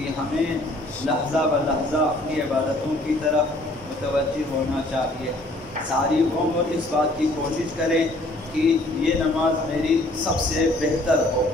کہ ہمیں لحظہ ب لحظہ اپنی عبادتوں کی طرف متوجہ ہونا چاہیے. ساری عمر اس بات کی کوشش کریں کہ یہ نماز میری سب سے بہتر ہو.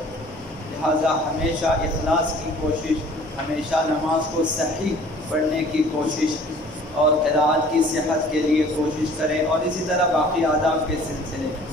لہذا ہمیشہ اخلاص کی کوشش، ہمیشہ نماز کو صحیح پڑھنے کی کوشش اور قرأت کی صحت کے لیے کوشش کریں، اور اسی طرح باقی آداب کے سلسلے میں.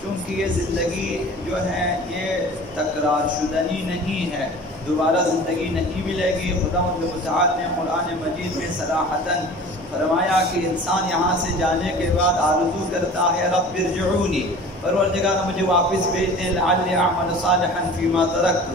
کیونکہ یہ زندگی جو ہے یہ تکرار شدنی نہیں ہے، دوبارہ زندگی نہیں ملے گی. خدا متعال نے قرآن مجید میں صراحتاً فرمایا کہ انسان یہاں سے جانے کے بعد آرزو کرتا ہے رب ارجعونی، پروردگار مجھے واپس بھیج دیں، لعلی اعمل صالحا فیما ترکت،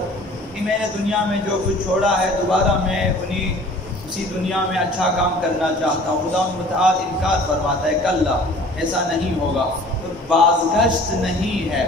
کہ میں نے دنیا میں جو کچھ چھوڑا ہے دوبارہ میں اسی دنیا میں اچھا کام کرنا چاہتا ہوں. خدا متعال انکار فرماتا ہے کلا، ایسا نہیں ہوگا. تو بازگشت نہیں ہے،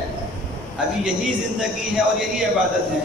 ابھی یہی زندگی ہے اور یہی عبادت ہے.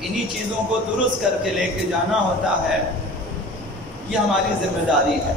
انہی چیزوں کو درست کر کے لے کے جانا ہوتا ہے، یہ ہماری ذمہ داری ہے.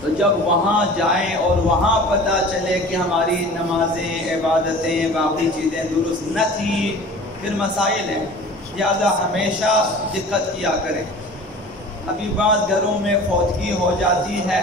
تو جب وہاں جائیں اور وہاں پتہ چلے کہ ہماری نمازیں، عبادتیں، باقی چیزیں درست نہ تھیں، پھر مسائل ہیں. لہٰذا ہمیشہ دقت کیا کریں. ابھی بعض گھروں میں فوتگی ہو جاتی ہے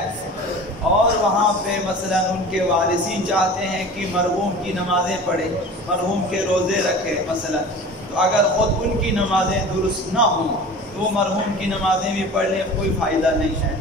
اور وہاں پہ مثلا ان کے وارثین چاہتے ہیں کہ مرحوم کی نمازیں پڑھیں، مرحوم کے روزے رکھیں مثلا. تو اگر خود ان کی نمازیں درست نہ ہوں تو وہ مرحوم کی نمازیں بھی پڑھ لیں، کوئی فائدہ نہیں ہے.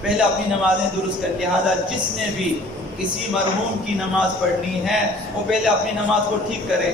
پہلے اپنی نمازیں درست کر. لہٰذا جس نے بھی کسی مرحوم کی نماز پڑھنی ہے وہ پہلے اپنی نماز کو ٹھیک کرے،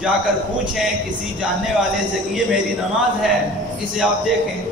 جا کر پوچھیں کسی جاننے والے سے کہ یہ میری نماز ہے، اسے آپ دیکھیں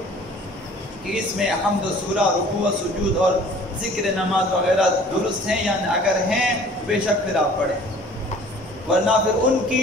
کہ اس میں حمد و سورہ، رکوع و سجود اور ذکر نماز وغیرہ درست ہیں یا اگر ہیں بے شک پھر آپ پڑھیں. ورنہ پھر ان کی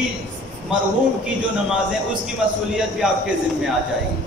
مرحوم کی جو نمازیں اس کی مسئولیت بھی آپ کے ذمہ آ جائے گی.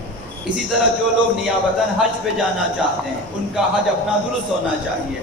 اسی طرح جو لوگ نیابتاً حج پہ جانا چاہتے ہیں ان کا حج اپنا درست ہونا چاہیے.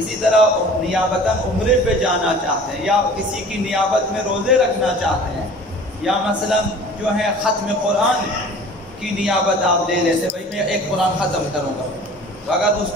اسی طرح نیابتاً عمرے پہ جانا چاہتے ہیں یا کسی کی نیابت میں روزے رکھنا چاہتے ہیں، یا مثلا جو ہے ختم قرآن کی نیابت آپ لے لیتے، بھائی میں ایک قرآن ختم کروں گا. تو اگر اس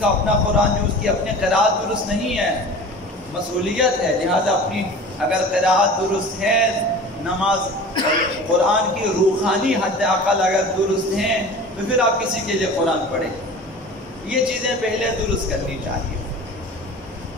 کا اپنا قرآن جو اس کی اپنی قرأت درست نہیں ہے، مسئولیت ہے. لہذا اپنی اگر قرأت درست ہے، نماز قرآن کی روحانی حد اقل اگر درست ہیں تو پھر آپ کسی کے لیے قرآن پڑھیں. یہ چیزیں پہلے درست کرنی چاہیے.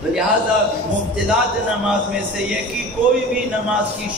تو لہذا مبطلات نماز میں سے یہ کہ کوئی بھی نماز کی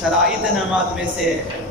شرائط نماز میں سے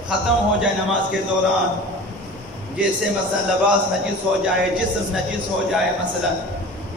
ختم ہو جائے نماز کے دوران، جیسے مثلا لباس نجس ہو جائے، جسم نجس ہو جائے مثلا،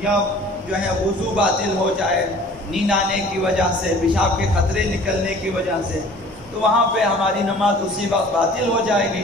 یا جو ہے وضو باطل ہو جائے نیند آنے کی وجہ سے، پیشاب کے قطرے نکلنے کی وجہ سے، تو وہاں پہ ہماری نماز اسی وقت باطل ہو جائے گی.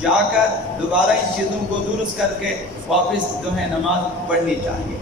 جا کر دوبارہ ان چیزوں کو درست کر کے واپس جو ہے نماز پڑھنی چاہیے.